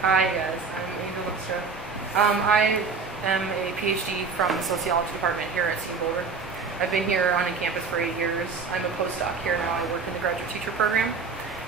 Hi guys, I'm Angel Linstra. I am a PhD from the sociology department here at SEAM Boulder. I've been here on campus for 8 years. I'm a postdoc here now. I work in the graduate teacher program,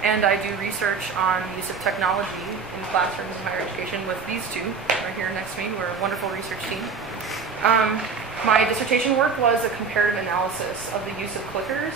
and I do research on the use of technology in classrooms in higher education with these two right here next to me. We're a wonderful research team. My dissertation work was a comparative analysis of the use of clickers,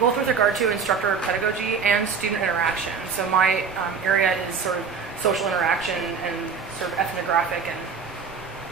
both with regard to instructor pedagogy and student interaction. So my area is sort of social interaction and sort of ethnographic and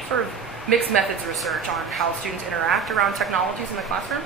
sort of mixed methods research on how students interact around technologies in the classroom.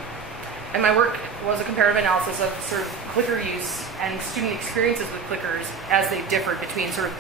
And my work was a comparative analysis of sort of clicker use and student experiences with clickers as they differed between sort of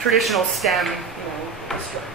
traditional STEM,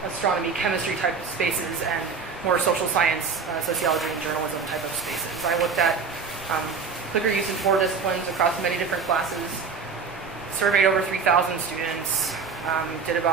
astronomy, chemistry type of spaces and more social science, sociology, and journalism type of spaces. I looked at clicker use in 4 disciplines across many different classes, surveyed over 3,000 students, I did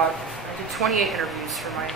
28 interviews for my,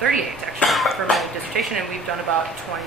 38 actually, for my dissertation, and we've done about 20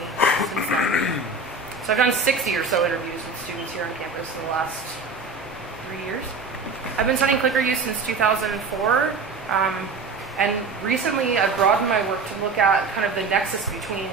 since then. So I've done 60 or so interviews with students here on campus in the last 3 years. I've been studying clicker use since 2004, and recently I've broadened my work to look at kind of the nexus between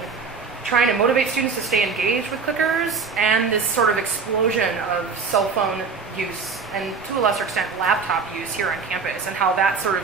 trying to motivate students to stay engaged with clickers and this sort of explosion of cell phone use and to a lesser extent laptop use here on campus, and how that sort of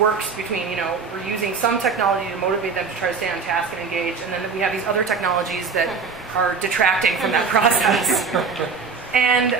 works between, we're using some technology to motivate them to try to stay on task and engage, and then we have these other technologies that are detracting from that process. And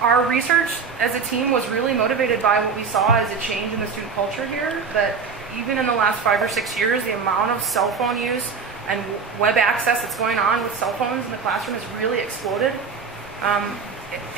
our research as a team was really motivated by what we saw as a change in the student culture here, that even in the last 5 or 6 years, the amount of cell phone use and web access that's going on with cell phones in the classroom has really exploded.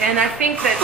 And I think that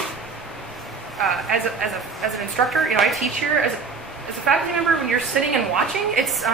as an instructor, I teach here, as a faculty member, when you're sitting and watching, it's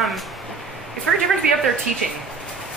very different to be up there teaching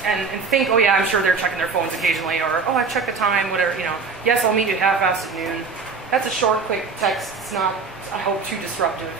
and think, oh yeah, I'm sure they're checking their phones occasionally, or oh, I checked the time, whatever, yes, I'll meet you at half-past at noon. That's a short, quick text. It's not, I hope, too disruptive.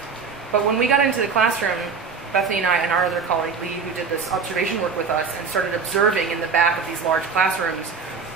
But when we got into the classroom, Bethany and I and our other colleague, Lee, who did this observation work with us, and started observing in the back of these large classrooms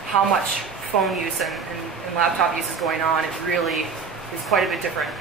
how much phone use and laptop use is going on, it really is quite a bit different.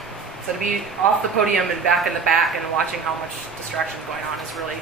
So to be off the podium and back in the back and watching how much distraction is going on is really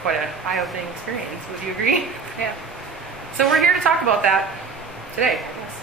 quite an eye-opening experience. Would you agree? Yeah. So we're here to talk about that today. Yes.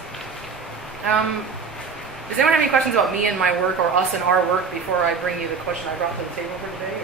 Does anyone have any questions about me and my work, or us and our work, before I bring you the question I brought to the table for today?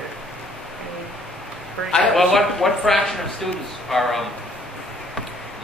Or what fraction of students are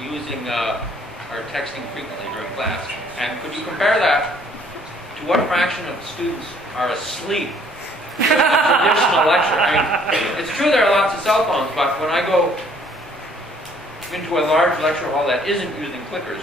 using are texting frequently during class? And could you compare that to what fraction of students are asleep in a traditional lecture? It's true there are lots of cell phones, but when I go into a large lecture hall that isn't using clickers,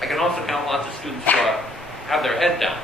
I can also count lots of students who have their head down.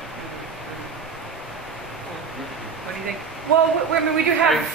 What do you think? Well, we do have...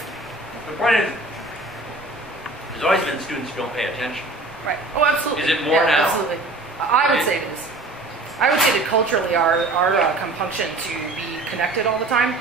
The point is, there's always been students who don't pay attention. Right. Oh, absolutely. Is it more now? Absolutely. I would say it is. I would say that culturally our compunction to be connected all the time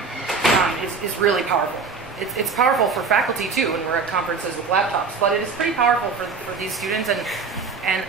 is really powerful. It's powerful for faculty too when we're at conferences with laptops, but it is pretty powerful for these students and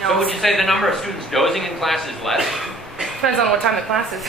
So would you say the number of students dozing in class is less? Depends on what time the class is.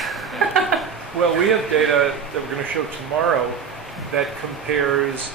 Well, we have data that we're going to show tomorrow that compares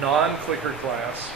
non-clicker class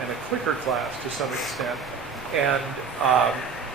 and a clicker class to some extent, and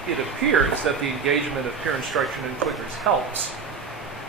it appears that the engagement of peer instruction in clickers helps.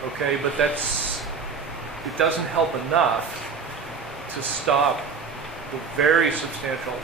Okay, but it doesn't help enough to stop the very substantial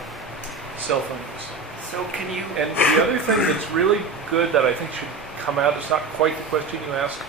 cell phone use. So can you... And the other thing that's really good that I think should come out, it's not quite the question you asked,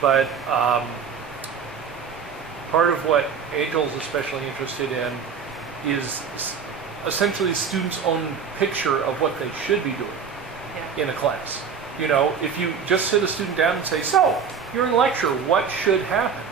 but part of what Angel's especially interested in is essentially students' own picture of what they should be doing in a class. If you just sit a student down and say, so, you're in lecture, what should happen?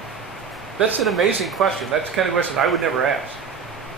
That's an amazing question. That's the kind of question I would never ask.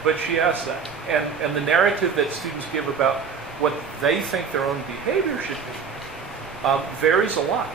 But she asked that. And the narrative that students give about what they think their own behavior should be varies a lot.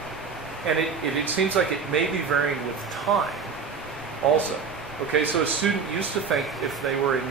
And it seems like it may be varying with time also. Okay, so a student used to think if they were in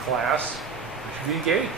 class, they should be engaged.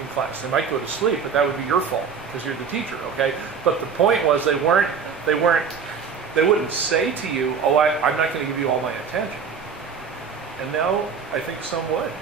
in class. They might go to sleep, but that would be your fault because you're the teacher, okay? But the point was they wouldn't say to you, oh, I'm not going to give you all my attention. And now I think some would.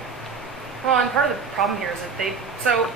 Well, and part of the problem here is that so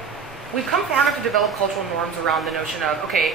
we've come far enough to develop cultural norms around the notion of, okay,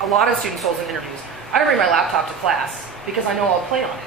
a lot of students told us in interviews, I don't bring my laptop to class because I know I'll play on it.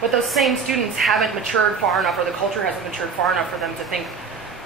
But those same students haven't matured far enough, or the culture hasn't matured far enough for them to think,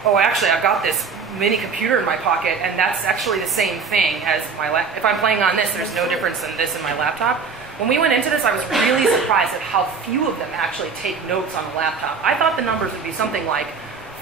oh, actually, I've got this mini computer in my pocket, and that's actually the same thing as my laptop. If I'm playing on this, there's no difference in this in my laptop. When we went into this, I was really surprised at how few of them actually take notes on a laptop. I thought the numbers would be something like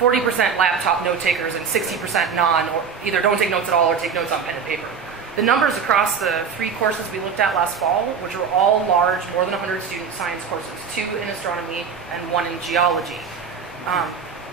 40% laptop note takers and 60% non, or either don't take notes at all or take notes on pen and paper. The numbers across the 3 courses we looked at last fall, which were all large, more than 100 student science courses, 2 in astronomy and 1 in geology.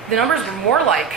The numbers were more like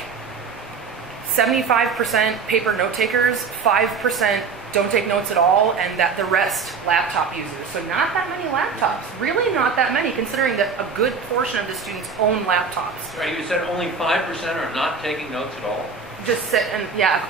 75% paper note takers, 5% don't take notes at all, and that the rest laptop users. So not that many laptops, really not that many, considering that a good portion of the students own laptops. Right, you said only 5% are not taking notes at all? Just sit and, yeah,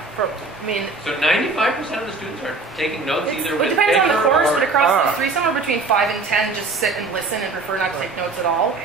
So 95% of the students are taking notes either with it depends on the course, but across the 3, somewhere between 5 and 10 just sit and listen and prefer not to take notes at all.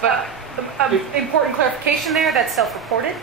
But important clarification there, that's self-reported.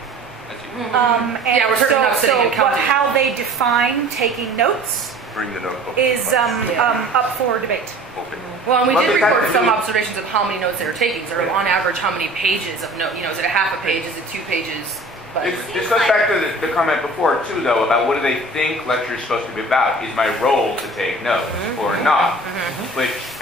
Yeah, we're certainly not sitting and counting. How they define taking notes Bring the notebook. is up for debate. Open. Well, and we did record some observations of how many notes they were taking. So on average, how many pages of note? Is it a half a page? Is it 2 pages? But This goes back to the comment before, too, though, about what do they think lecture is supposed to be about? Is my role to take notes or not?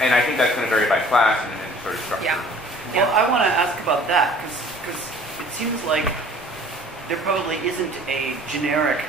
And I think that's going to vary by class and sort of structure. Yeah. Well, I want to ask about that because it seems like there probably isn't a generic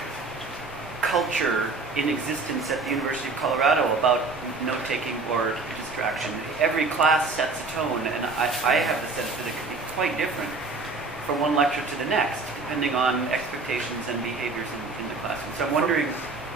culture in existence at the University of Colorado about note-taking or distraction. Every class sets a tone, and I have the sense that it can be quite different from one lecture to the next, depending on expectations and behaviors in the classroom. So I'm wondering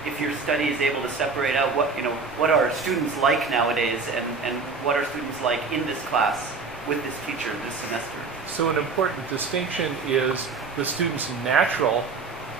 if your study is able to separate out what are students like nowadays, and what are students like in this class with this teacher this semester. So an important distinction is the student's natural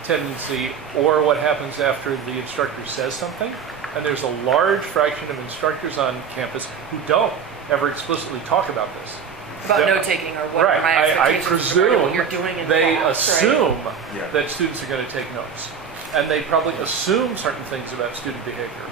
tendency or what happens after the instructor says something. And there's a large fraction of instructors on campus who don't ever explicitly talk about this. About note-taking or what are my expectations I presume what you're doing in they class, assume right? that students are going to take notes. And they probably assume certain things about student behavior.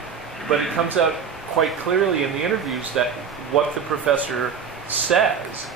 But it comes out quite clearly in the interviews that what the professor says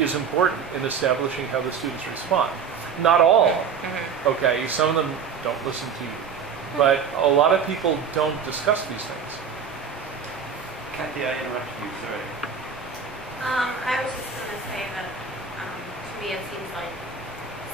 is important in establishing how the students respond. Not all, okay? Some of them don't listen to you. But a lot of people don't discuss these things. Kathy, I interrupted you, sorry. I was just going to say that to me it seems like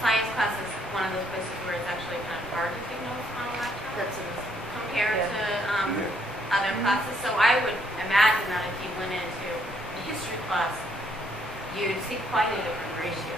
science class is one of those places where it's actually kind of hard to take notes on a laptop compared to other classes. So I would imagine that if you went into a history class, you'd see quite a different ratio.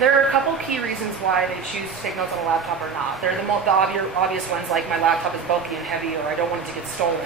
There are a couple key reasons why they choose to take notes on a laptop or not. They're the obvious ones, like my laptop is bulky and heavy, or I don't want it to get stolen.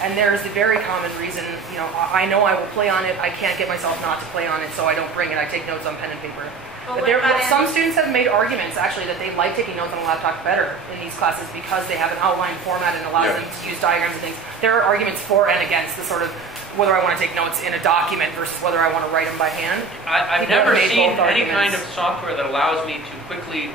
And there's the very common reason, I know I will play on it, I can't get myself not to play on it, so I don't bring it, I take notes on pen and paper. But some students have made arguments, actually, that they like taking notes on a laptop better in these classes because they have an outline format and allows them to use diagrams and things. There are arguments for and against the sort of whether I want to take notes in a document versus whether I want to write them by hand. I've never seen any kind of software that allows me to quickly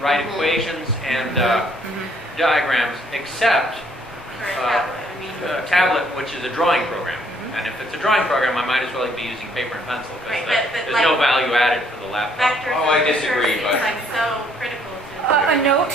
write equations and diagrams, except a tablet, which is a drawing program. And if it's a drawing program, I might as well be using paper and pencil because there's no value added for the laptop. I disagree, but so critical to A note,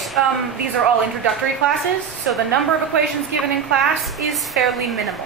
these are all introductory classes, so the number of equations given in class is fairly minimal.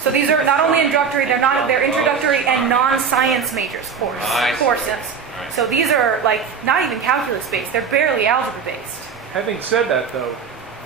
So these are not only introductory, they're introductory and non-science majors courses. So these are not even calculus based, they're barely algebra based. Having said that, though,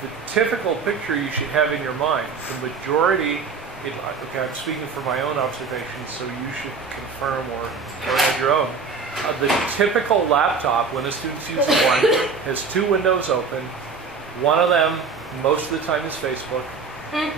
the typical picture you should have in your mind, the majority, okay, I'm speaking from my own observations, so you should confirm or add your own. The typical laptop, when a student's using one, has 2 windows open. One of them, most of the time, is Facebook.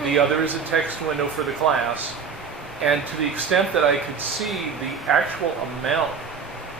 The other is a text window for the class. And to the extent that I could see, the actual amount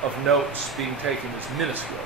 of notes being taken is minuscule.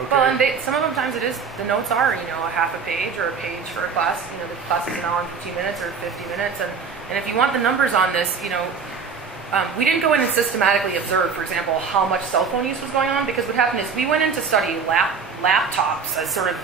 Okay. Well, and some of them times it is, the notes are, a half a page or a page for a class. The class is an hour and 15 minutes or 50 minutes. And if you want the numbers on this, we didn't go in and systematically observe, for example, how much cell phone use was going on, because what happened is we went in to study laptops as sort of,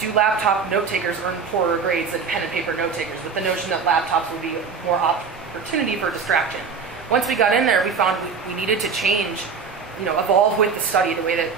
do laptop note takers earn poorer grades than pen and paper note takers, with the notion that laptops would be more opportunity for distraction. Once we got in there, we found we needed to change, evolve with the study, the way that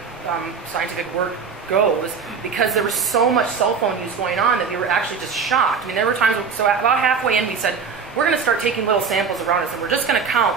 scientific work goes, because there was so much cell phone use going on that we were actually just shocked. I mean, there were times, so about halfway in, we said, we're going to start taking little samples around us, and we're just going to count,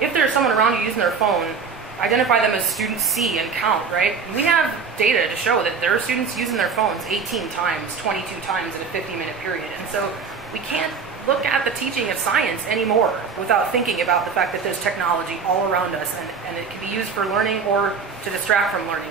if there's someone around you using their phone, identify them as students C and count, right? We have data to show that there are students using their phones 18 times, 22 times in a 50-minute period. And so we can't look at the teaching of science anymore without thinking about the fact that there's technology all around us, and it can be used for learning or to distract from learning.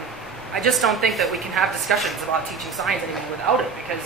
I just don't think that we can have discussions about teaching science anymore without it, because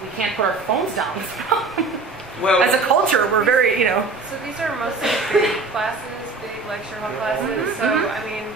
we can't put our phones down. Well, as a culture, we're very, So these are mostly big classes, big lecture hall classes. So, I mean,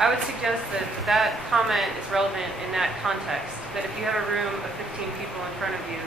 I would suggest that comment is relevant in that context. That if you have a room of 15 people in front of you,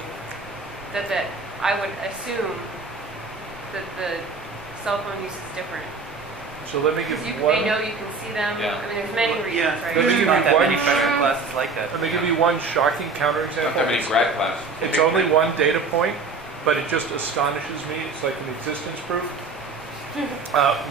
that I would assume that the cell phone use is different. So let me give Because one. they know you can see them. Yeah. I mean, there's many reasons, Yeah, right? Let me there's give not you that one many freshman classes like that. Let me give you one shocking not counterexample. that many grad classes. It's only one data point, but it just astonishes me. It's like an existence proof.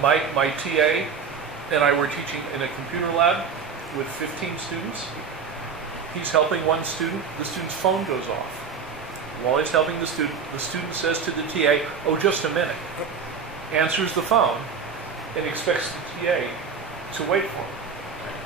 My TA and I were teaching in a computer lab with 15 students. He's helping one student. The student's phone goes off. While he's helping the student says to the TA, "Oh, just a minute." Answers the phone and expects the TA to wait for him.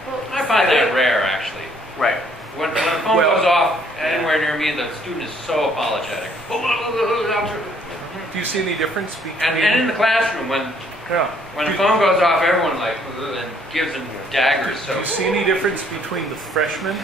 Well, I find that rare, actually. Right. When the phone Well- goes off anywhere near me, the student is so apologetic. Do you see any difference between? And in the classroom, when Yeah. the phone goes off, everyone and gives them daggers. Do So you see any difference between the freshmen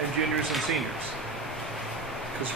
and juniors and seniors? Because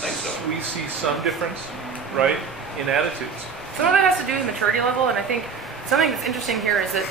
think so. we see some difference, right, in attitudes. some of it has to do with maturity level, and I think something that's interesting here is that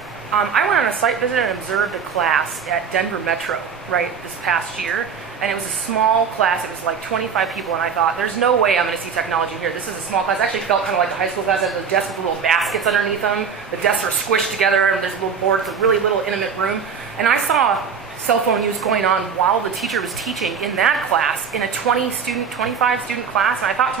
I went on a site visit and observed a class at Denver Metro, right, this past year, and it was a small class. It was like 25 people, and I thought, there's no way I'm going to see technology in here. This is a small class. It actually felt kind of like the high school class. It has a desk with little baskets underneath them. The desks are squished together, and there's little boards. It's a really little intimate room. And I saw cell phone use going on while the teacher was teaching in that class, in a 25 student class, and I thought to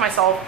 myself,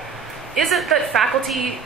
is it that faculty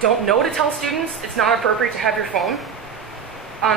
don't know to tell students it's not appropriate to have your phone?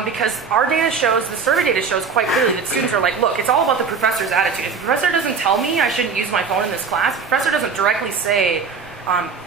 Because our data shows, the survey data shows quite clearly that students are like, look, it's all about the professor's attitude. If the professor doesn't tell me I shouldn't use my phone in this class, if the professor doesn't directly say,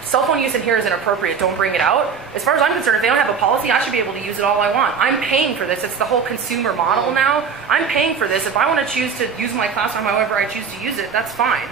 cell phone use in here is inappropriate, don't bring it out. As far as I'm concerned, if they don't have a policy, I should be able to use it all I want. I'm paying for this. It's the whole consumer model now. I'm paying for this. If I want to choose to use my classroom however I choose to use it, that's fine.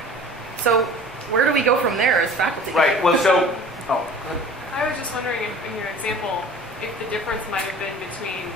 So where do we go from there as faculty? Right. Well, so. Oh. I was just wondering if, in your example, if the difference might have been between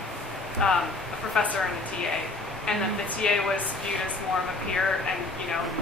a professor and a TA, and that the TA was viewed as more of a peer, and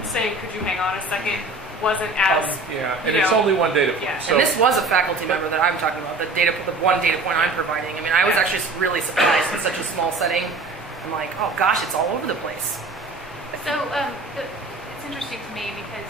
saying, "Could you hang on a second?" wasn't as Yeah, and it's only one data point. Yeah. So And this was a faculty member that I'm talking about, the one data point I'm providing. I mean, I was actually really surprised in such a small setting. I'm like, oh gosh, it's all over the place. So it's interesting to me because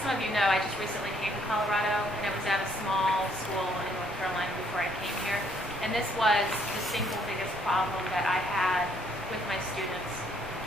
some of you know I just recently came to Colorado, and I was at a small school in North Carolina before I came here. And this was the single biggest problem that I had with my students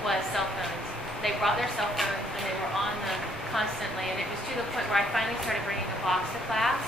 was cell phones. They brought their cell phones and they were on them constantly, and it was to the point where I finally started bringing a box to class,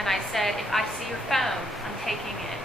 and I said, if I see your phone, I'm taking it.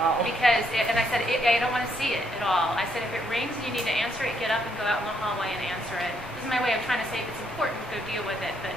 Wow. And I said, I don't want to see it at all. I said, if it rings and you need to answer it, get up and go out in the hallway and answer it. This is my way of trying to say if it's important, go deal with it, but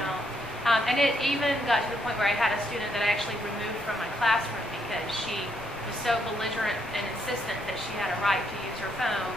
don't. And it even got to the point where I had a student that I actually removed from my classroom because she was so belligerent and insistent that she had a right to use her phone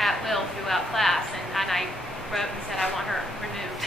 at will throughout class. And I wrote and said, I want her removed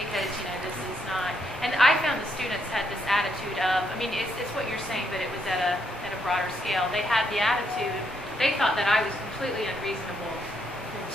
because, this is not. And I found the students had this attitude of, I mean, it's what you're saying, but it was at a broader scale. They had the attitude, they thought that I was completely unreasonable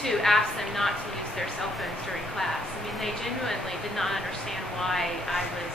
to ask them not to use their cell phones during class. I mean, they genuinely did not understand why I was,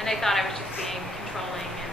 and they thought I was just being controlling. And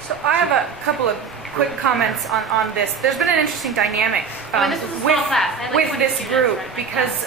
So I have a couple of quick comments on this. There's been an interesting dynamic And this was a small class. I had like with 20 this students, group right? because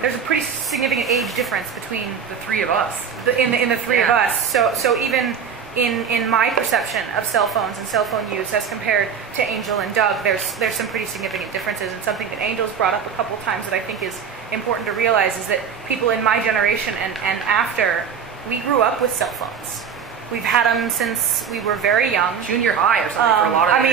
there's a pretty significant age difference between The three of us. in the three of Yeah. us. So even in my perception of cell phones and cell phone use as compared to Angel and Doug, there's some pretty significant differences. And something that Angel's brought up a couple times that I think is important to realize is that people in my generation and after, we grew up with cell phones. We've had them since we were very young. Junior high or something for a lot of I mean,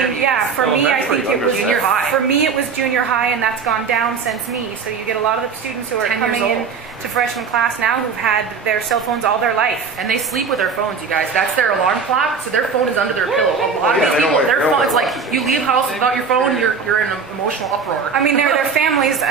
interviews. yeah, for me, I think it was Junior high. For me, it was junior high, and that's gone down since me. So you get a lot of the students who are 10 years coming in old. to freshman class now who've had their cell phones all their life. And they sleep with their phones, you guys. That's their alarm clock, so their phone is under their pillow. A lot of Yeah, these they don't people, like- their they don't phone, like it's like, watches you leave house without your phone, you're in an emotional uproar. I mean, their families,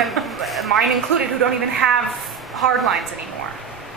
mine included, who don't even have hard lines anymore.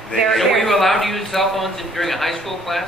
They- They're- So were they're- you allowed to use cell phones during a high school class?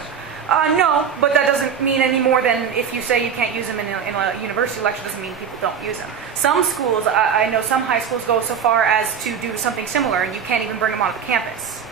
No, but that doesn't mean any more than if you say you can't use them in a university lecture doesn't mean people don't use them. Some schools, I know some high schools go so far as to do something similar, and you can't even bring them onto the campus.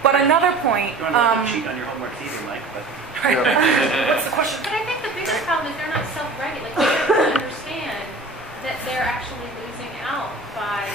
But another point, You don't have to cheat on your homework either, Mike, but What's the question? But I think the biggest problem is they're not self-regulating. They don't understand that they're actually losing out by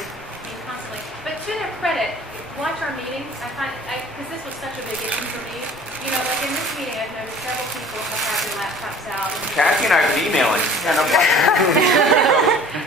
being constantly. But to their credit, watch our meetings. I find, because this was such a big issue for me. You know, like in this meeting, I've noticed several people have had their laptops out. Kathy and I have been emailing.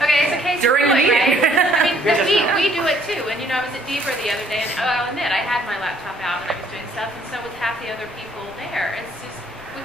Okay, it's a case During the in point, meeting. right? I mean, but we do it too. And you know, I was at Deaver the other day, and I'll admit, I had my laptop out and I was doing stuff, and so was half the other people there. It's just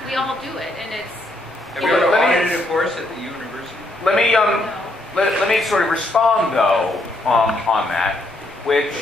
we all do it, and it's. Have you ever audited a course at the university? Let me No. let me sort of respond though on that, which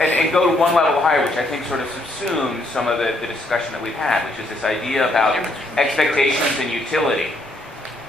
and go to one level higher, which I think sort of subsumes some of the discussion that we've had, which is this idea about expectations and utility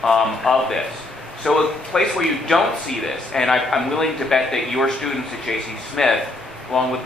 of this. So a place where you don't see this, and I'm willing to bet that your students at J.C. Smith, along with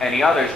any others,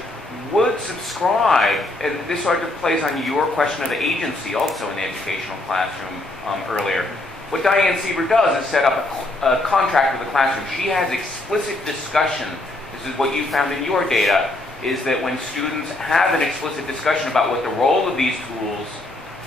would subscribe, and this sort of plays on your question of the agency also in the educational classroom earlier. What Diane Sieber does is set up a contract with the classroom. She has explicit discussion. This is what you found in your data, is that when students have an explicit discussion about what the role of these tools,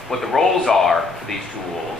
what the roles are for these tools,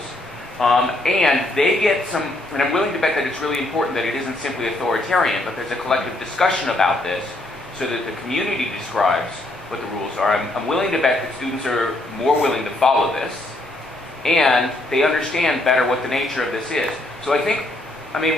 and they get some, and I'm willing to bet that it's really important that it isn't simply authoritarian, but there's a collective discussion about this so that the community describes what the rules are. I'm willing to bet that students are more willing to follow this, and they understand better what the nature of this is. So I think,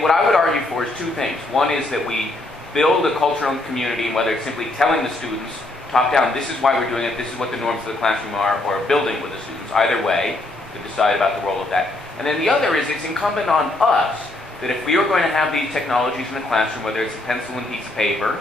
what I would argue for is two things. One is that we build a cultural community, whether it's simply telling the students, top down, this is why we're doing it, this is what the norms of the classroom are, or building with the students. Either way, to decide about the role of that. And then the other is it's incumbent on us that if we are going to have these technologies in the classroom, whether it's a pencil and piece of paper,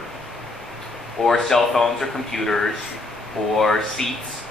or cell phones or computers, or seats,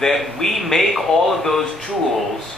that we make all of those tools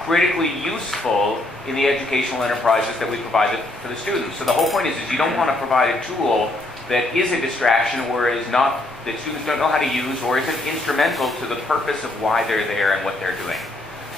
critically useful in the educational enterprises that we provide for the students. So the whole point is you don't want to provide a tool that is a distraction or is not, that students don't know how to use or isn't instrumental to the purpose of why they're there and what they're doing.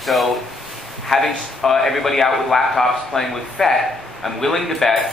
So having everybody out with laptops playing with FET, I'm willing to bet,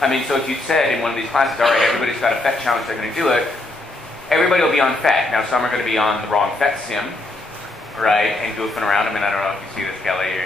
so if you said in one of these classes, all right, everybody's got a FET challenge, they're going to do it, everybody will be on FET. Now some are going to be on the wrong FET sim, right, and goofing around. I don't know if you see this, Kelly,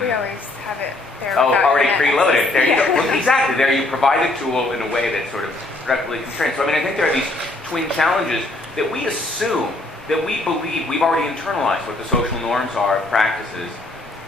We always have it there. Oh, without already internet. preloaded. There you go. Well, exactly. There you provide the tool in a way that's sort of directly constrained. So I think there are these twin challenges that we assume, that we believe, we've already internalized what the social norms are, practices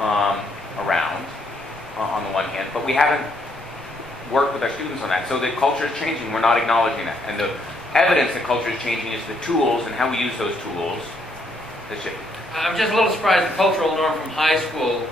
around, on the one hand, but we haven't worked with our students on that. So the culture is changing. We're not acknowledging that. And the evidence that culture is changing is the tools and how we use those tools that shift. I'm just a little surprised the cultural norm from high school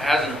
hasn't,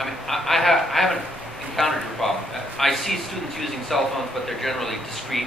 I haven't encountered your problem. I see students using cell phones, but they're generally discreet.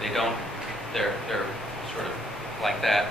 They're sort of like that,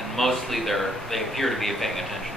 and mostly they appear to be paying attention.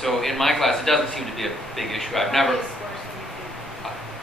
So in my class, it doesn't seem to be a big issue. I've never,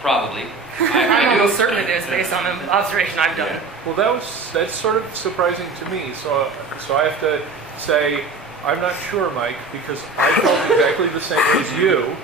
probably. I'm almost certain it is based on an observation I've done. Well, that's sort of surprising to me. So I have to say, I'm not sure, Mike, because I felt exactly the same as you,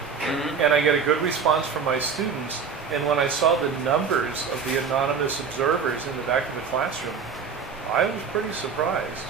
and I get a good response from my students. And when I saw the numbers of the anonymous observers in the back of the classroom, I was pretty surprised.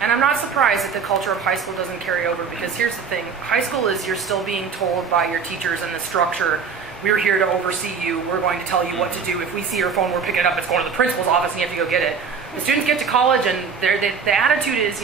And I'm not surprised that the culture of high school doesn't carry over, because here's the thing. High school is you're still being told by your teachers and the structure, we're here to oversee you, we're going to tell you what to do. If we see your phone, we're picking it up, it's going to the principal's office and you have to go get it. The students get to college and the attitude is,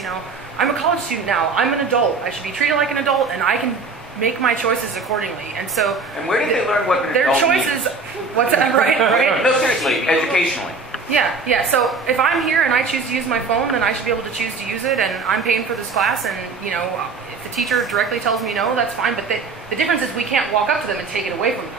I'm a college student now, I'm an adult, I should be treated like an adult and I can make my choices accordingly. And so... And where did they learn what an their adult choices, means? what's that, right? No, seriously, educationally. Yeah. So if I'm here and I choose to use my phone, then I should be able to choose to use it, and I'm paying for this class, and if the teacher directly tells me no, that's fine. But the difference is we can't walk up to them and take it away from them,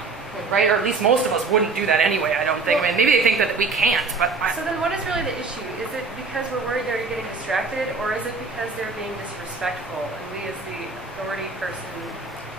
right? Or at least most of us wouldn't do that anyway. I don't think. I mean, maybe they think that we can't, but So then, what is really the issue? Is it because we're worried they're getting distracted, or is it because they're being disrespectful, and we as the authority person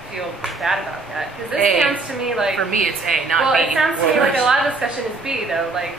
feel bad about that? Because this sounds to me like... For me, it's A, not well, B. It sounds to me like a lot of discussion is B, though. Like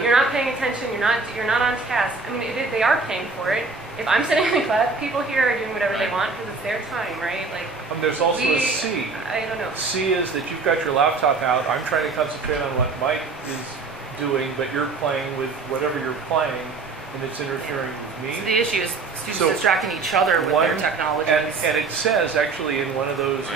you're not paying attention. You're not on task. I mean, they are paying for it. If I'm sitting in a class, people here are doing whatever they want because it's their time, right? Like. There's also a C. I don't know. C is that you've got your laptop out. I'm trying to concentrate on what Mike is doing, but you're playing with whatever you're playing, and it's interfering with me. So the issue is students distracting each other with their technology. And it says actually in one of those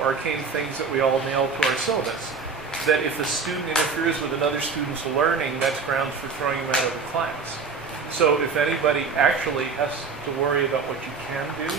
arcane things that we all nail to our syllabus, that if the student interferes with another student's learning, that's grounds for throwing him out of the class. So if anybody actually has to worry about what you can do,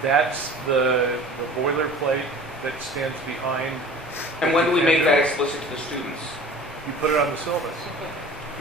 that's the boilerplate that stands behind. And when do we make that explicit to the students? You put it on the syllabus.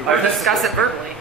Or discuss it verbally.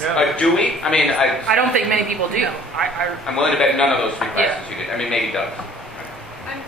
Yeah. Do we? I mean, I don't think many people do. I'm willing to bet none of those three classes you did. I mean, maybe Doug.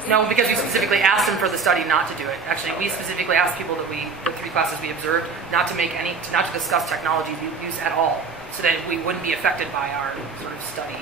No, because we specifically asked them for the study not to do it. Actually, we specifically asked people the 3 classes we observed, not to discuss technology use at all, so that we wouldn't be affected by our sort of study.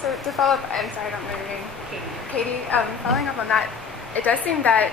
So to follow up, I'm sorry, I don't know your name. Katie, following up on that, it does seem that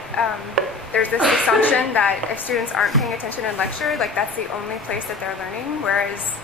there's this assumption that if students aren't paying attention in lecture, like that's the only place that they're learning, whereas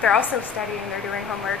they're also studying, they're doing homework.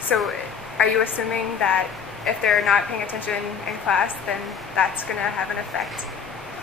So are you assuming that if they're not paying attention in class, then that's going to have an effect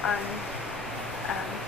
on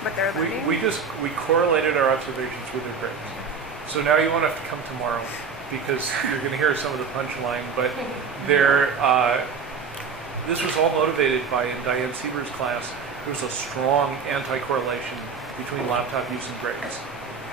what they're learning? We correlated our observations with their grades. So now you won't have to come tomorrow because you're going to hear some of the punchline, but this was all motivated by, in Diane Sieber's class, there was a strong anti-correlation between laptop use and grades.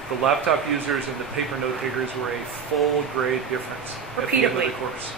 The laptop users and the paper note takers were a full grade difference Repeatedly. at the end of the course.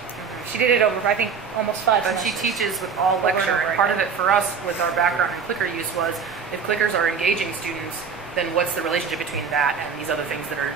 She did it over, I think, almost 5 But semesters. she teaches with all lecture, and part of it for us with our background in clicker use was, if clickers are engaging students, then what's the relationship between that and these other things that are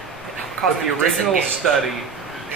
causing But the them to original disengage? study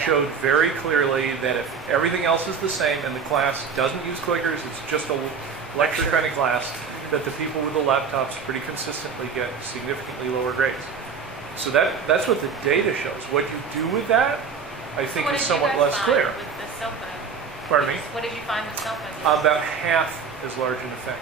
showed very clearly that if everything else is the same and the class doesn't use clickers, it's just a lecture kind of class, that the people with the laptops pretty consistently get significantly lower grades. So that's what the data shows. What you do with that, I think, is somewhat less clear. With the cell phone? Pardon me? What did you find with cell phones? About half as large an effect.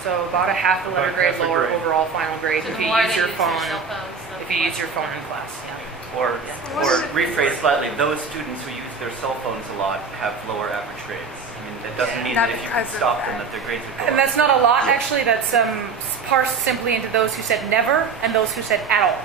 So about a half the letter About grade half a lower grade. overall final grade So if the you more use they your use phone. their cell phones, the If you use your phone in class, yeah. Or rephrase slightly, those students who use their cell phones a lot have lower average grades. I mean, that doesn't mean Not that if you because can of stop them, that. that their grades would go up. And that's not a lot, actually. That's parsed simply into those who said never and those who said at all.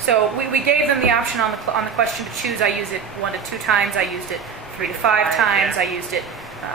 So we gave them the option on the question to choose. I used it 1 to 2 times. I used it 3 to 5 times. I used it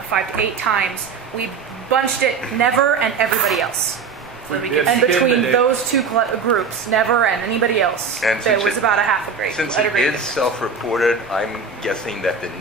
5 to 8 times. We bunched it never and everybody else. So that we could, and between those 2 groups, never and anybody else, And there since was about a half a grade. Since letter it grade is self-reported, I'm guessing that that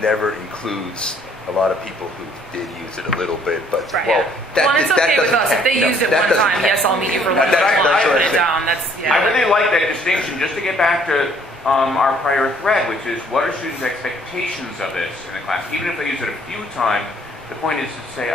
never includes a lot of people who did use it a little bit, but Right. well, Well, and it's that okay with doesn't us. If count. they No, used it that one doesn't time, count. yes, I'll meet you for That's- one that's time. what Put I'm it saying. down. That's, yeah. I really like that distinction, just to get back to our prior thread, which is what are students' expectations of this in the class? Even if they use it a few times, the point is to say,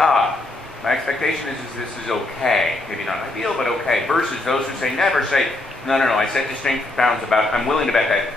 my expectation is this is okay. Maybe not ideal, but okay. Versus those who say never, say, no, I set distinct bounds about, I'm willing to bet that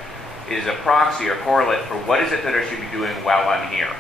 is a proxy or correlate for what is it that I should be doing while I'm here.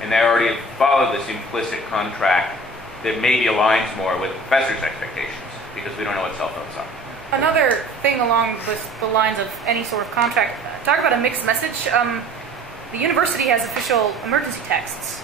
And they already have followed this implicit contract that maybe aligns more with the professor's expectations, because we don't know what cell phones are. Another thing along the lines of any sort of contract, talk about a mixed message. The university has official emergency texts.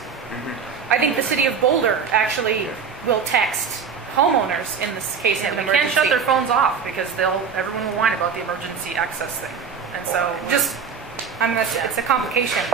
I think the city of Boulder actually will text homeowners in this case of an They emergency. can't shut their phones off because everyone will whine about the emergency access thing. And so it's a complication.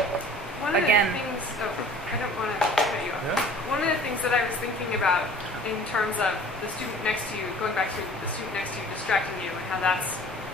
One of Again. the things, I don't want to cut you off. Yeah. One of the things that I was thinking about in terms of the student next to you, going back to the student next to you distracting you and how that's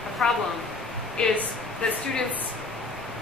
a problem, is that students,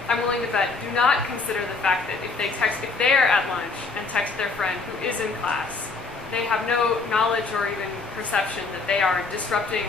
I'm willing to bet, do not consider the fact that if they are at lunch and text their friend who is in class, they have no knowledge or even perception that they are disrupting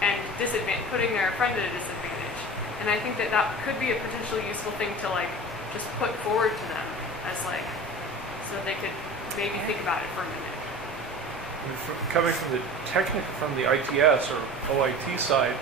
and putting their friend at a disadvantage. And I think that that could be a potentially useful thing to just put forward to them as so they could maybe think about it for a minute. Coming from the ITS or OIT side,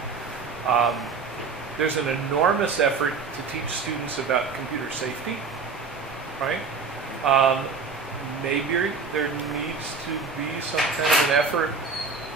there's an enormous effort to teach students about computer safety, right? Maybe there needs to be some kind of an effort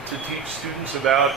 to teach students about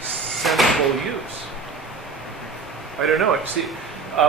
sensible use. I don't know. See,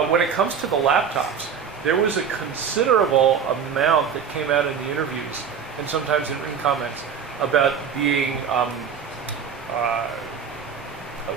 when it comes to the laptops, there was a considerable amount that came out in the interviews and sometimes in comments about being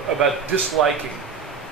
about disliking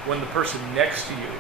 when the person next to you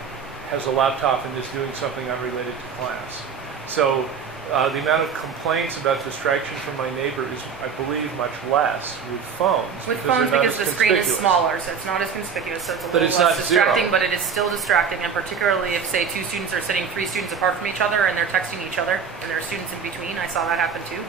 has a laptop and is doing something unrelated to class. So the amount of complaints about distraction from my neighbor is, I believe, much less with phones. Because the screen is smaller, so it's not as conspicuous, so it's a little less distracting, but it is still distracting, and particularly if, say, 2 students are sitting 3 students apart from each other and they're texting each other, and there are students in between. I saw that happen too.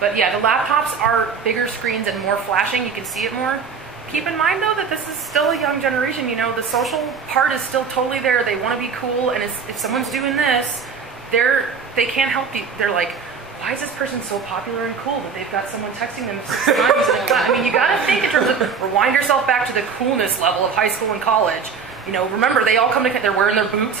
But yeah, the laptops are bigger screens and more flashing. You can see it more. Keep in mind, though, that this is still a young generation. You know, the social part is still totally there. They want to be cool, and if someone's doing this, they can't help you. They're like, why is this person so popular and cool that they've got someone texting them 6 times in a class? I mean, you got to think in terms of rewind yourself back to the coolness level of high school and college. You know, remember, they all come to, they're wearing their boots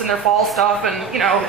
and their fall stuff, and, you know,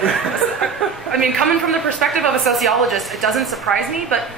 I mean, coming from the perspective of a sociologist, it doesn't surprise me, but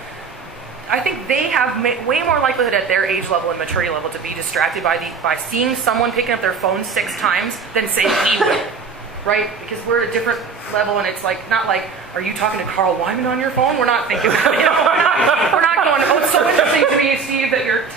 I think they have way more likelihood at their age level and maturity level to be distracted by seeing someone picking up their phone 6 times than, say, we will, right? Because we're at a different level, and it's not like, are you talking to Carl Wyman on your phone? We're not thinking that, you know, we're not going, oh, it's so interesting to me, Steve, that you're,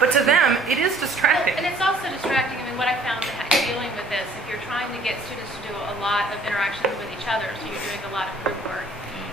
but to them, it is distracting. And it's also distracting. I mean, what I found dealing with this, if you're trying to get students to do a lot of interactions with each other, so you're doing a lot of group work,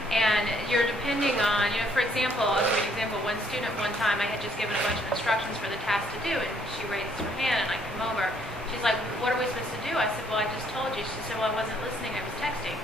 and you're depending on, for example, I'll give you an example. One student one time, I had just given a bunch of instructions for the task to do, and she raised her hand, and I come over. She's like, what are we supposed to do? I said, well, I just told you. She said, well, I wasn't listening, I was texting.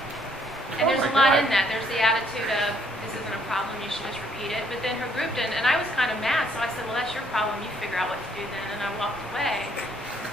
And there's a lot in that. There's the attitude of, this isn't a problem, you should just repeat it. But then her group didn't, and I was kind of mad, so I said, well, that's your problem, you figure out what to do then, and I walked away.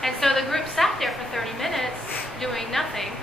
And so the group sat there for 30 minutes doing nothing,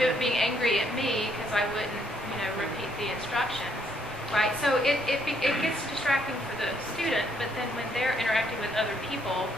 being angry at me because I wouldn't, repeat the instructions, right? So it gets distracting for the student, but then when they're interacting with other people,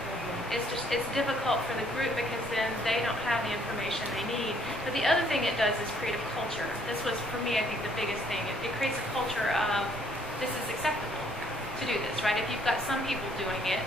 it's difficult for the group because then they don't have the information they need. But the other thing it does is create a culture. This was, for me, I think the biggest thing. It creates a culture of, this is acceptable to do this, right? If you've got some people doing it,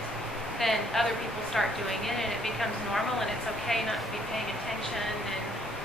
then other people start doing it, and it becomes normal, and it's okay not to be paying attention. And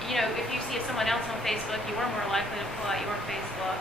if you see someone else on Facebook, you are more likely to pull out your Facebook.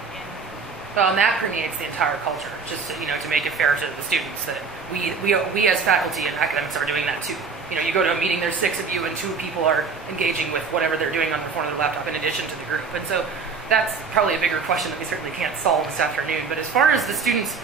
Well, and that permeates the entire culture. Just to make it fair to the students, that we as faculty and academics are doing that too. You go to a meeting, there's 6 of you, and 2 people are engaging with whatever they're doing on their phone or their laptop in addition to the group. And so that's probably a bigger question that we certainly can't solve this afternoon. But as far as the students,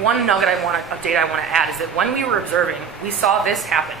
one nugget update I want to add is that when we were observing, we saw this happen.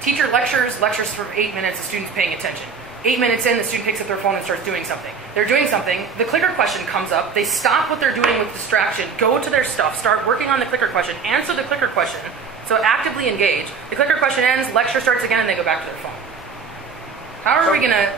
Teacher lectures for 8 minutes, the student's paying attention. 8 minutes in, the student picks up their phone and starts doing something. They're doing something, the clicker question comes up, they stop what they're doing with distraction, go to their stuff, start working on the clicker question, answer the clicker question, so actively engage. The clicker question ends, lecture starts again, and they go back to their phone. How are we going to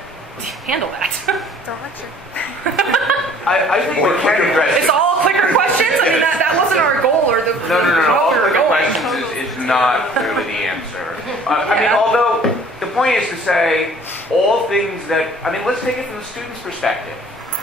handle that? Don't lecture. I think we can address It's all clicker questions? I mean, that wasn't our goal, or the No. All we were clicker going. questions is not clearly the answer. I mean, although the point is to say all things that, let's take it from the student's perspective,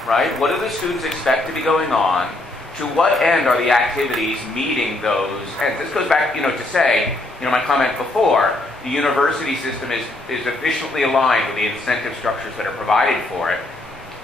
right? What do the students expect to be going on? To what end are the activities meeting those? And this goes back, to say, my comment before, the university system is efficiently aligned with the incentive structures that are provided for it.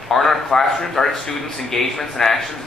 Aren't our classrooms, aren't students' engagements and actions,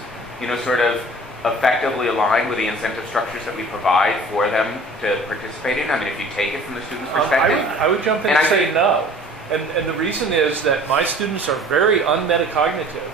sort of effectively aligned with the incentive structures that we provide for them to participate in? I mean, if you take it from the student's perspective. I would jump in And and I say think- no. And the reason is that my students are very unmetacognitive,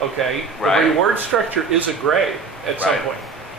okay? Right. The reward structure is a grade at some Right. point.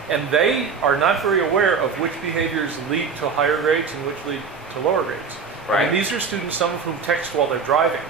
And they are not very aware of which behaviors lead to higher grades and which lead to lower grades. Right. And these are students, some of whom text while they're driving.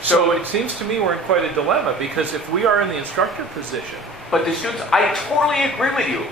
So it seems to me we're in quite a dilemma, because if we are in the instructor position, But the students, I totally agree with you.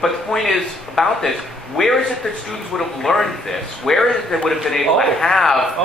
But the point is about this, where is it that students would have learned this? Where is it that would have been able to have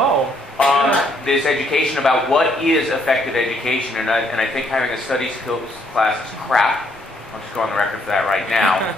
this education about what is effective education? And I think having a study skills class is crap. I'll just go on the record for that right now.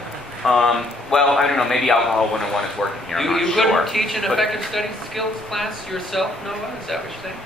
Well, I don't know, maybe Alcohol 101 is working here, I'm not You sure. couldn't teach an effective study skills class yourself, Nova? Is that what you're saying?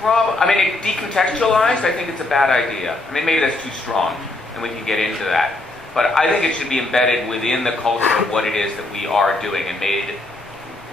I mean, it decontextualized, I think it's a bad idea. I mean, maybe that's too strong, and we can get into that. But I think it should be embedded within the culture of what it is that we are doing and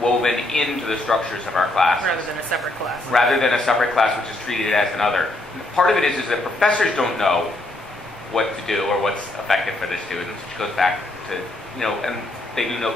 woven into the structures of our classes. Rather than a separate class. Rather than a separate class which is treated as another. Part of it is that professors don't know what to do or what's effective for the students, which goes back to, and they do know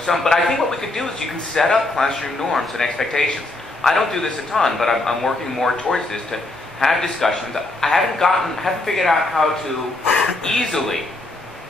some. But I think what we could do is you can set up classroom norms and expectations. I don't do this a ton, but I'm working more towards this, to have discussions. I haven't figured out how to easily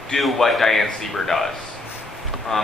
do what Diane Sieber does,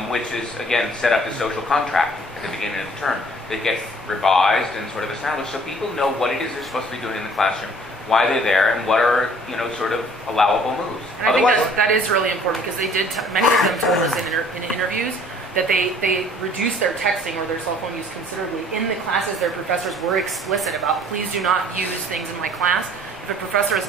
which is, again, set up the social contract at the beginning of the term that gets revised and sort of established so people know what it is they're supposed to be doing in the classroom, why they're there, and what are, sort of allowable moves. And I think that is really important, because they did, many of them told us in interviews that they reduced their texting or their cell phone use considerably. In the classes, their professors were explicit about, please do not use things in my class. If a professor is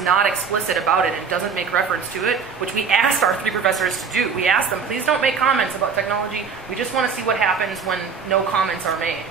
not explicit about it and doesn't make reference to it, which we asked our 3 professors to do, we asked them, please don't make comments about technology. We just want to see what happens when no comments are made.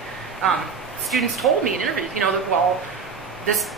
Students told me in interviews, that, well, this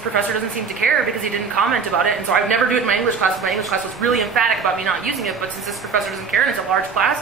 professor doesn't seem to care because he didn't comment about it, and so I would never do it in my English class. My English class was really emphatic about me not using it, but since this professor doesn't care and it's a large class,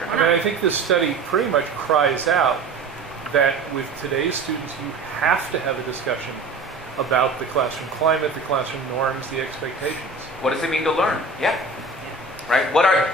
I mean, I think this study pretty much cries out that with today's students, you have to have a discussion about the classroom climate, the classroom norms, the expectations. What does it mean to learn? Yeah. Right?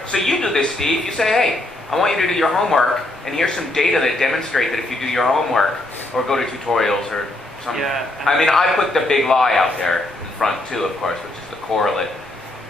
So you do this, Steve. You say, hey, I want you to do your homework, and here's some data that demonstrate that if you do your homework, or go to tutorials, or something. Yeah. I mean, I put the big lie out there in front, too, of course, which is the correlate.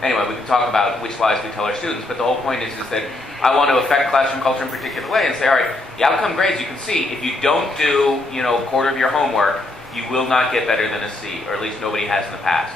Anyway, we can talk about which lies we tell our students, but the whole point is that I want to affect classroom culture in a particular way and say, all right, the outcome grades, you can see, if you don't do, a quarter of your homework, you will not get better than a C, or at least nobody has in the past.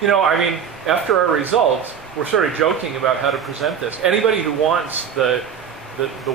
I mean, after our results, we're sort of joking about how to present this. Anybody who wants the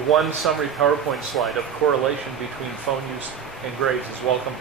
one summary PowerPoint slide of correlation between phone use and grades is welcome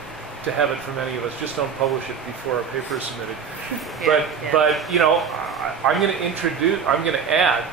to have it from any of us. Just don't publish it before our paper is submitted. But I'm going to add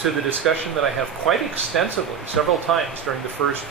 to the discussion that I have quite extensively, several times during the first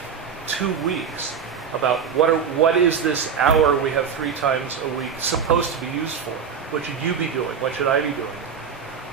2 weeks, about what is this hour we have 3 times a week supposed to be used for? What should you be doing? What should I be doing?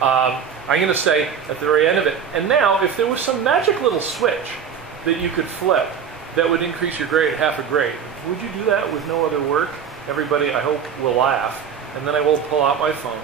I'm going to say at the very end of it, and now if there was some magic little switch that you could flip that would increase your grade half a grade, would you do that with no other work? Everybody, I hope, will laugh, and then I will pull out my phone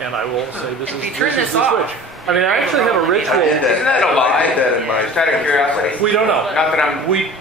and I will say, this is the switch. I mean, I actually have a ritual. Isn't that a lie? I did that in my Just out of curiosity. We don't know. Not that I'm... We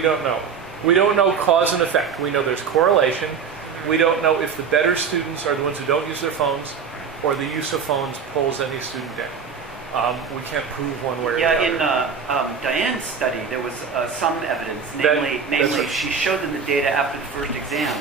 don't know. We don't know cause and effect. We know there's correlation. We don't know if the better students are the ones who don't use their phones, or the use of phones pulls any student down. We can't prove one way or the other. In Diane's study, there was some evidence. Namely, she showed them the data after the first exam,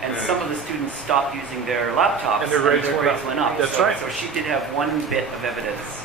and some of the students stopped using their laptops, and their grades went up. That's right. So she did have one bit of evidence.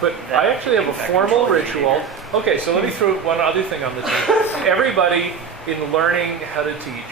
But I actually have a formal ritual. Okay, so let me throw one other thing on the table. Everybody in learning how to teach,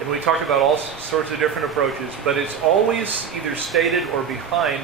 and we talk about all sorts of different approaches, but it's always either stated or behind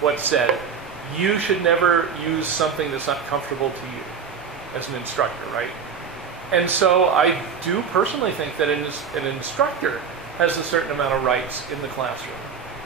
what's said. You should never use something that's not comfortable to you as an instructor, right? And so I do personally think that an instructor has a certain amount of rights in the classroom.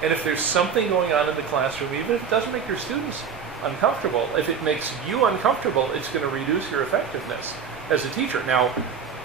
And if there's something going on in the classroom, even if it doesn't make your students uncomfortable, if it makes you uncomfortable, it's going to reduce your effectiveness as a teacher. Now,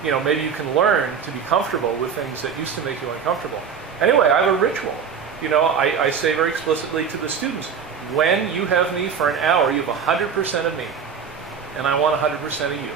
maybe you can learn to be comfortable with things that used to make you uncomfortable. Anyway, I have a ritual. You know, I say very explicitly to the students, when you have me for an hour, you have 100% of me, and I want 100% of you.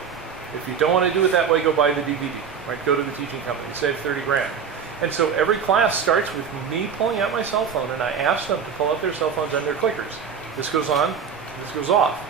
If you don't want to do it that way, go buy the DVD, right? Go to the teaching company, save 30 grand. And so every class starts with me pulling out my cell phone, and I ask them to pull up their cell phones and their clickers. This goes on, this goes off.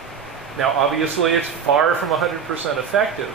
Now, obviously, it's far from 100% effective,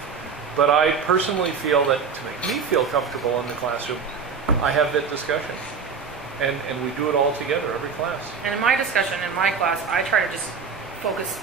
but I personally feel that to make me feel comfortable in the classroom, I have that discussion. And we do it all together, every class. And in my discussion, in my class, I try to just focus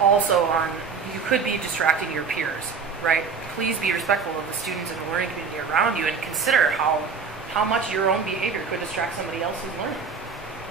also on, you could be distracting your peers, right? Please be respectful of the students in the learning community around you and consider how much your own behavior could distract somebody else who's learning,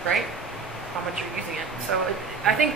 right? How much you're using it. So I think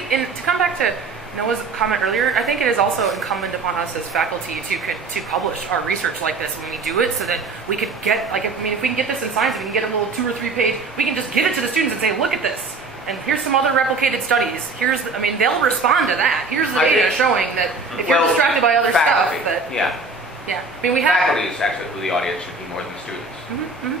to come back to Noah's comment earlier, I think it is also incumbent upon us as faculty to publish our research like this when we do it, so that we could get, if we can get this in science, we can get a little 2 or 3 page, we can just give it to the students and say, look at this, and here's some other replicated studies. They'll respond to that. Here's the data showing that if you're distracted by other faculty, stuff, that yeah. I mean, we have Faculty is actually who the audience should be more than the students. Mm-hmm.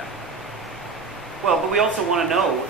Yeah. Well, but we also want to know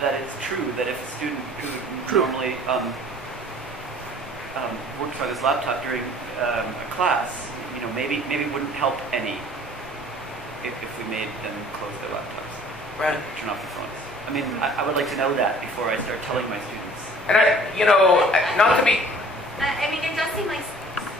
that it's true that if a student who normally works on his laptop during a class, maybe it wouldn't help any if we made them close their laptops, Right. turn off their phones. I mean, I would like to know that before I start telling my students. And not to be. It does seem like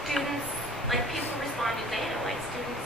students, people respond to data, students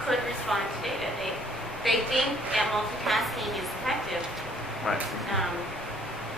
could respond to data. They think that multitasking is effective. Right.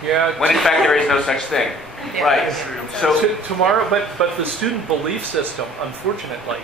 Yeah. When in fact there is no such thing. Yeah. Right. So Tomorrow, but the student belief system, unfortunately,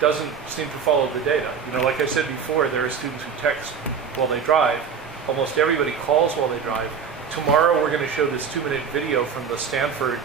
doesn't seem to follow the data. Like I said before, there are students who text while they drive. Almost everybody calls while they drive. Tomorrow we're going to show this 2-minute video from the Stanford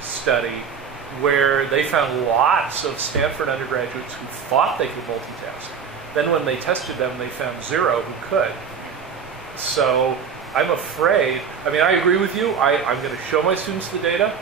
study where they found lots of Stanford undergraduates who thought they could multitask. Then when they tested them, they found 0 who could. So I'm afraid, I agree with you, I'm going to show my students the data,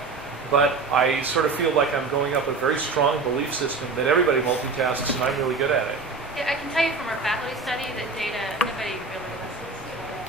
but I sort of feel like I'm going up a very strong belief system that everybody multitasks and I'm really good at it. Yeah, I can tell you from our faculty study that data, nobody really listens to that.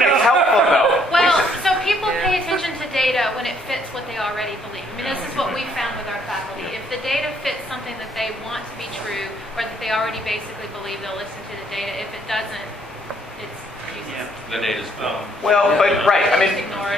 it's helpful though. Well, so people pay attention to data when it fits what they already believe. This is what we found with our faculty. If the data fits something that they want to be true, or that they already basically believe, they'll listen to the data. If it doesn't, it's useless. The data's Well, but right.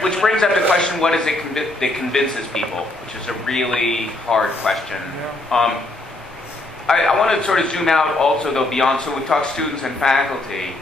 Which brings up the question: what is it that convinces people? Which is a really hard question. Yeah. I want to sort of zoom out also though beyond. So we talk students and faculty.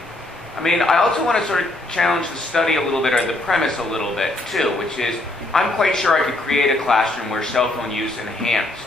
I also want to sort of challenge the study a little bit, or the premise a little bit too, which is I'm quite sure I could create a classroom where cell phone use enhanced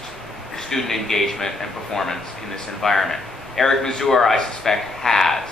student engagement and performance in this environment. Eric Mazur, I suspect, has,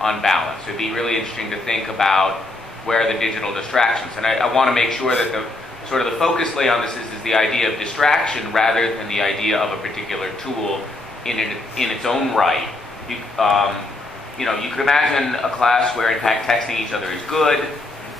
on balance. It would be really interesting to think about where are the digital distractions. And I want to make sure that the focus lay on this is the idea of distraction rather than the idea of a particular tool in its own right. You could imagine a class where, in fact, texting each other is good.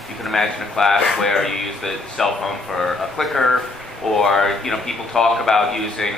You can imagine a class where you use the cell phone for a clicker, or people talk about using.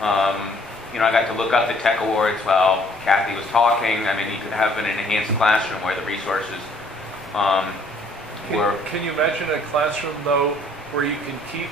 I got to look up the tech awards while Kathy was talking. You could have an enhanced classroom where the resources were. Can you imagine a classroom though where you can keep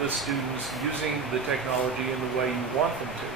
the students using the technology in the way you want them to?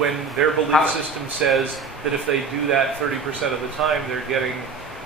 When their belief system says that if they do that 30% of the time, they're getting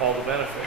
all the benefit.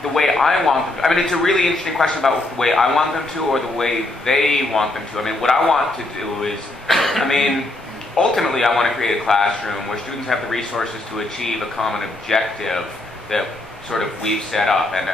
The way I want them to. It's a really interesting question about the way I want them to or the way they want them to. What I want to do is, ultimately I want to create a classroom where students have the resources to achieve a common objective that sort of we've set up. And,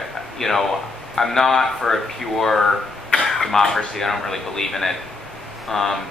I'm not for a pure democracy. I don't really believe in it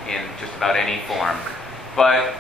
in just about any form. But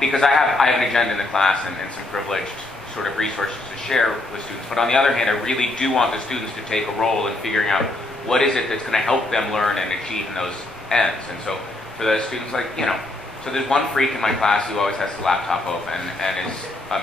because I have an agenda in the class and some privileged sort of resources to share with students. But on the other hand, I really do want the students to take a role in figuring out what is it that's going to help them learn and achieve those ends. And so for the students, so there's one freak in my class who always has the laptop open and is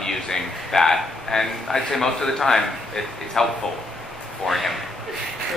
using that. And I'd say most of the time it's helpful for him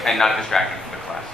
and not distracting from the class.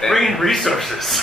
Bringing resources.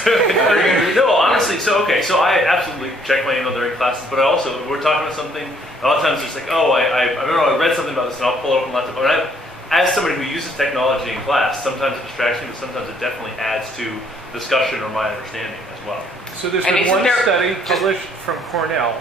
No, honestly, so Okay, so I absolutely check my email during classes, but I also, we're talking about something, a lot of times it's like, oh, I remember I read something about this and I'll pull it up on the laptop. And as somebody who uses technology in class, sometimes it distracts me, but sometimes it definitely adds to discussion or my understanding as well. So there's been one study published from Cornell,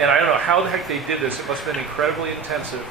and I don't know how the heck they did this. It must have been incredibly intensive.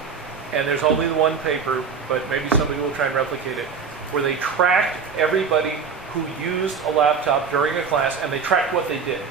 And there's only one paper, but maybe somebody will try and replicate it, where they tracked everybody who used a laptop during a class, and they tracked what they did.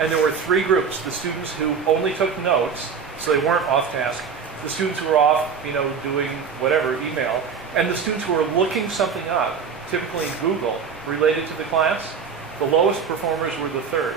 And there were 3 groups: the students who only took notes, so they weren't off task; the students who were off, doing whatever, email; and the students who were looking something up, typically in Google, related to the class. The lowest performers were the 3rd.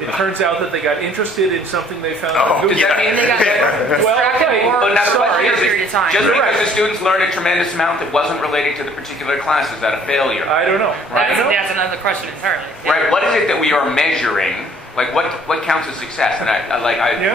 It turns out that they got interested in something they found on Google. Does that mean they got distracted more But now the question a period of time? just because the students learned a tremendous amount that wasn't related to the particular class, is that a failure? I don't know. That's another question entirely. Right. What is it that we are measuring? Like, what counts as success? And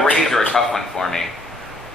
grades are a tough one for me,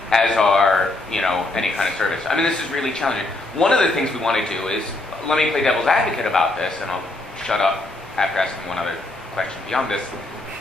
as are any kind of service. I mean, this is really challenging. One of the things we want to do is, let me play devil's advocate about this, and I'll shut up after asking one other question beyond this.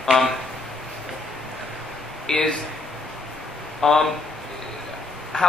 How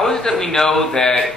is it that we know that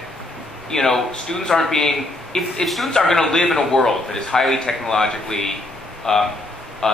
students aren't being, if students are going to live in a world that is highly technologically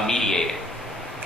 mediated,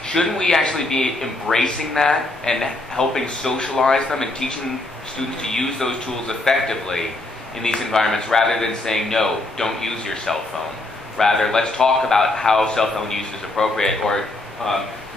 shouldn't we actually be embracing that and helping socialize them and teaching students to use those tools effectively in these environments, rather than saying, no, don't use your cell phone? Rather, let's talk about how cell phone use is appropriate, or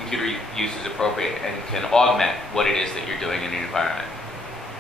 computer use is appropriate, and can augment what it is that you're doing in an environment.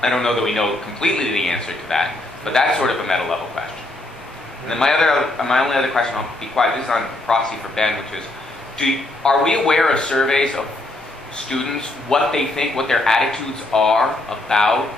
I don't know that we know completely the answer to that, but that's sort of a meta level question. And then my only other question, I'll be quiet, this is on proxy for Ben, which is, are we aware of surveys of students, what they think, what their attitudes are about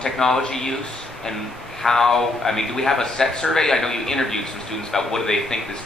technology use, and how, do we have a set survey? I know you interviewed some students about what do they think this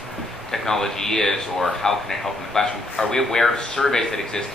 technology is, or how can it help in the classroom. Are we aware of surveys that exist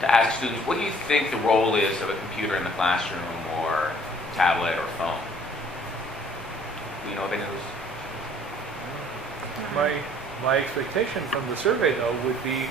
to ask students, what do you think the role is of a computer in the classroom, or tablet, or phone? Do you know of any of those? My expectation from the survey, though, would be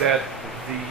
that the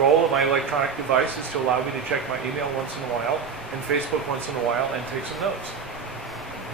role of my electronic device is to allow me to check my email once in a while and Facebook once in a while and take some notes.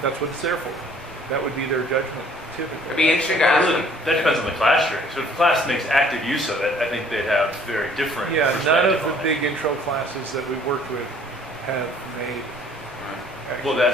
That's what it's there for. That would be their judgment, typically. It'd be interesting to ask them. That depends on the class you're in. So if the class makes active use of it, I think they'd have very different perspective. None of the big intro classes that we've worked with have made. Well, I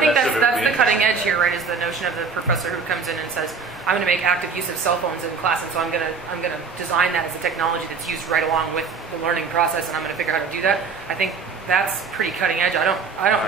think that's the cutting edge here, right? Is the notion of the professor who comes in and says, "I'm going to make active use of cell phones in class, and so I'm going to design that as a technology that's used right along with the learning process, and I'm going to figure out how to do that." I think that's pretty cutting edge. I don't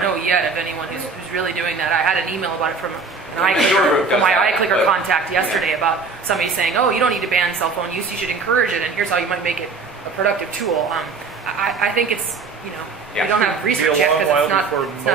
know yet of anyone who's really doing that. I had an email about it from my iClicker contact yesterday about somebody saying, "Oh, you don't need to ban cell phone use. You should encourage it, and here's how you might make it a productive tool." I think it's we don't have research yet because it's not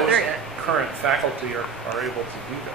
there yet. Current faculty are able to do that.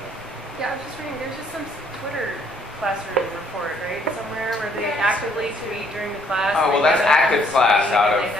Yeah, I was just reading. There's just some Twitter classroom report, right, somewhere where they actively tweet during the class. Oh, well, that's Active Class out of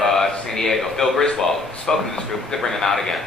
San Diego. Phil Griswold spoken to this group. We could bring them out again.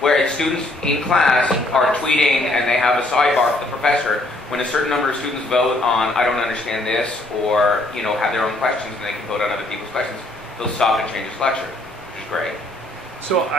Where students in class are tweeting, and they have a sidebar with the professor. When a certain number of students vote on, I don't understand this, or have their own questions, and they can vote on other people's questions, they'll stop and change his lecture, which is great.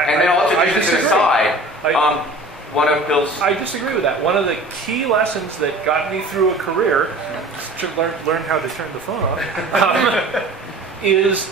And then also, just an aside, one of Bill's... I disagree with that. One of the key lessons that got me through a career, to learn how to turn the phone on, is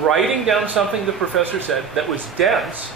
writing down something the professor said that was dense,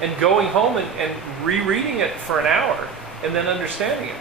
and going home and rereading it for an hour, and then understanding it.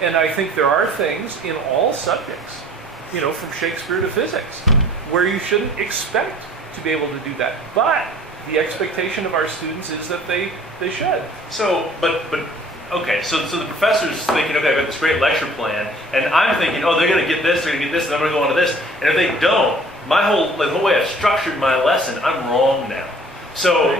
And I think there are things in all subjects, from Shakespeare to physics, where you shouldn't expect to be able to do that. But the expectation of our students is that they should. So the professor's thinking, okay, I've got this great lecture plan, and I'm thinking, oh, they're going to get this, and I'm going to go on to this. And if they don't, the whole way I've structured my lesson, I'm wrong now. So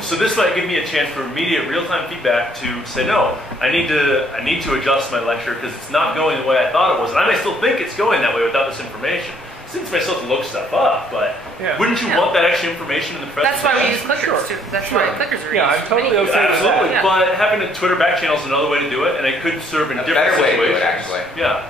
this might give me a chance for immediate real-time feedback to say, no, I need to adjust my lecture because it's not going the way I thought it was, and I may still think it's going that way without this information. Since I still have to look stuff up, but wouldn't you want that extra information in the presentation? That's why we use clickers too. That's why clickers are used. Yeah, I'm totally okay with that. Absolutely, but having a Twitter back channel is another way to do it, and it could serve in different situations. Better way to do it, actually. Yeah.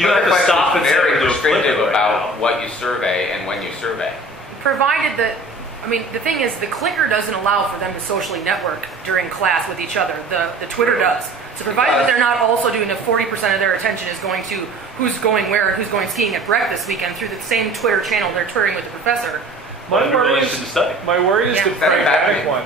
You don't have to stop and very do a flip restrictive it right about now. what you survey and when you survey. Provided that, I mean, the thing is, the clicker doesn't allow for them to socially network during class with each other. The Twitter does. So provided that they're not also doing the 40% of their attention is going to who's going where and who's going skiing at Breck this weekend through the same Twitter channel they're twittering with the professor. My Well, worry interested to study. my worry is Yeah. the That's a bad pragmatic thing. one,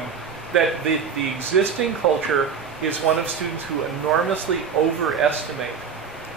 that the existing culture is one of students who enormously overestimate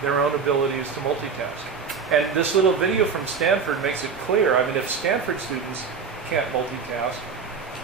their own abilities to multitask. And this little video from Stanford makes it clear. I mean, if Stanford students can't multitask,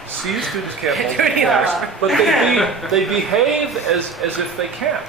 CU students can't Do it either. multitask, but they behave as if they can.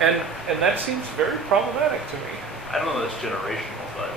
And that seems very problematic to me. I don't know if that's generational, but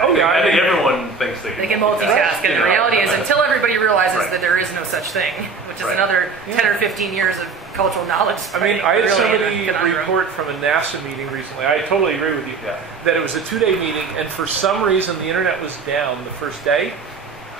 Oh, yeah, I think I mean- everyone thinks they They can multitask, and the reality is, until everybody realizes Right. that there is no such thing, which is Right. another 10 or 15 years of cultural knowledge. I mean, I had really somebody a conundrum. report from a NASA meeting recently. I totally agree with you that it was a 2-day meeting, and for some reason the internet was down the first day.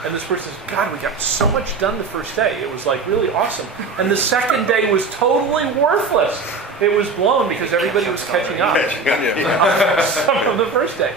And this person says, "God, we got so much done the first day. It was like really awesome." And the second day was totally worthless. It was blown because everybody was catching up from the first day.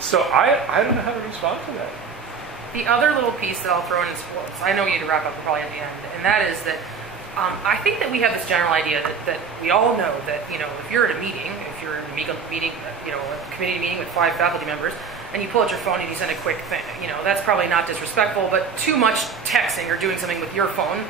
So I don't know how to respond to that. The other little piece that I'll throw in is sports. I know you need to wrap up probably at the end, and that is that I think that we have this general idea that we all know that, you know, if you're at a meeting, if you're in a meeting, you know, a committee meeting with 5 faculty members, and you pull out your phone and you send a quick thing, you know, that's probably not disrespectful, but too much texting or doing something with your phone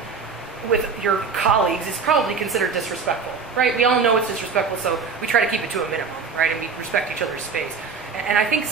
with your colleagues is probably considered disrespectful, right? We all know it's disrespectful, so we try to keep it to a minimum, right? And we respect each other's space. And I think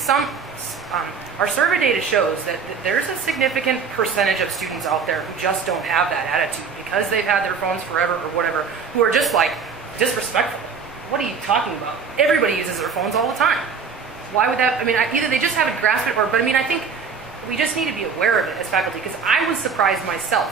our survey data shows that there's a significant percentage of students out there who just don't have that attitude because they've had their phones forever or whatever, who are just like disrespectful. What are you talking about? Everybody uses their phones all the time. Why would that? I mean, either they just haven't grasped it, but I mean, I think we just need to be aware of it as faculty, because I was surprised myself,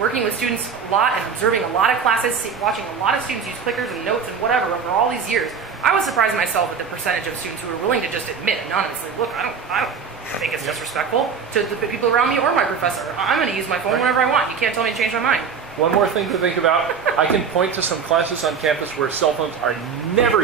working with students a lot and observing a lot of classes, watching a lot of students use clickers and notes and whatever over all these years. I was surprised myself at the percentage of students who were willing to just admit anonymously, look, I don't think it's disrespectful to the people around me or my professor. I'm going to use my phone whenever I want. You can't tell me to change my mind. One more thing to think about. I can point to some classes on campus where cell phones are never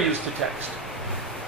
used to text.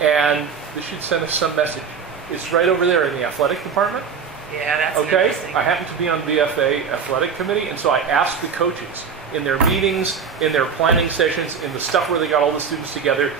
And this should send us some message. It's right over there in the athletic department. Yeah, that's Okay, interesting. I happen to be on BFA athletic committee, and so I asked the coaches in their meetings, in their planning sessions, in the stuff where they got all the students together,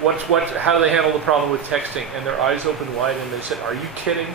how do they handle the problem with texting? And their eyes opened wide, and they said, "Are you kidding?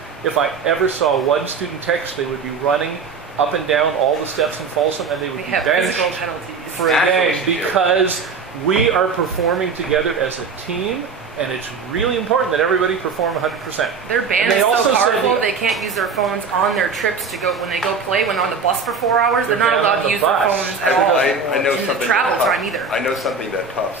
If I ever saw one student text, they would be running up and down all the steps in Folsom, and they would We be have benched physical penalties. for a day because we are performing together as a team." And it's really important that everybody perform 100%. Their band And they is so also said powerful the- they can't use their phones on their trips to go when they go play. When they're on the bus for 4 hours, they're not They're allowed on to the use their bus. phones at all. I know in the something travel that time either. I know something that tops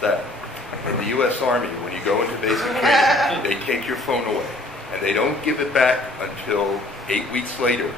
that. In the U.S. Army, when you go into basic training, they take your phone away, and they don't give it back until 8 weeks later.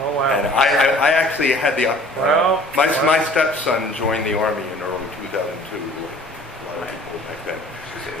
Oh, wow. And I actually had the Well, my stepson joined the Army in early 2002. A lot of people back then.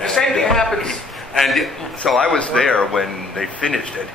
The same thing happens. And so I was there when they finished it.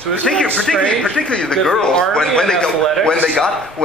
So isn't that strange Particularly the that girls, Army when and athletics-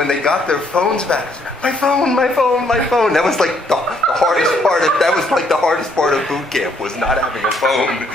they got their phones back, my phone. That was like the hardest part. That was like the hardest part of boot camp, was not having a phone.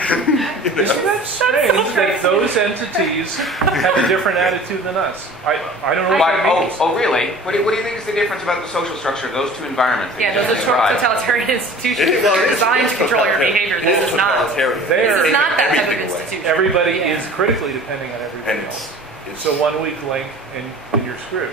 You know? Isn't that strange that those entities have a different attitude than us? I don't know what that means. Oh, really? What do you think is the difference about the social structure of those two environments? that Yeah, you those are just described? totalitarian institutions It is- that well, are it is designed to control your behavior. This is not. Totalitarian. There- This is not that type of Everything away. institution. Everybody Yeah. is critically depending on everybody And else. it's So 1 weak link and you're screwed.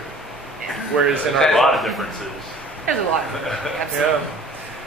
Whereas in There's a our lot of differences. There's a lot of absolutely.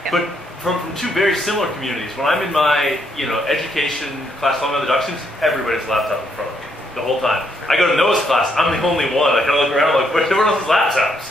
yeah, But from two very similar communities, when I'm in my education class, along with other doc students, everybody's laptop in front of me the whole time. I go to Noah's class, I'm the only one. I kind of look around, I'm like, where's everyone else's laptops?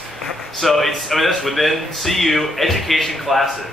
So that's within CU education classes.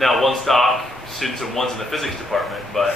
Now one's doc students and one's in the physics department, but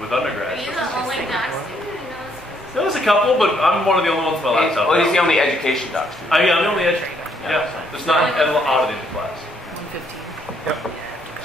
with Are undergrads. you the only doc student who knows? There's a couple, but I'm one of the only ones with my laptop. Well, he's the only education doc student. I'm the only educator. Yeah, there's not an oddity in the class. 115.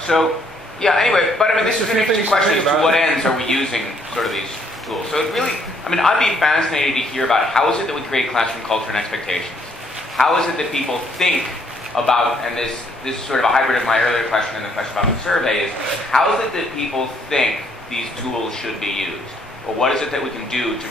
So, yeah, anyway, but I mean, this is an There's a few interesting things to question think as to about. what ends are we using sort of these tools. So it really, I mean, I'd be fascinated to hear about how is it that we create classroom culture and expectations? How is it that people think about, and this is sort of a hybrid of my earlier question and the question about the survey, is how is it that people think these tools should be used? Or what is it that we can do to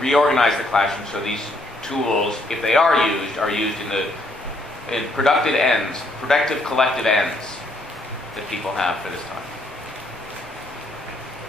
reorganize the classroom so these tools, if they are used in productive ends, productive collective ends that people have for this time?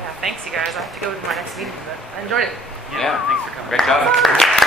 Yeah, thanks you guys. I have to go to my next meeting, but I enjoyed it. Yeah, thanks for coming. Great job.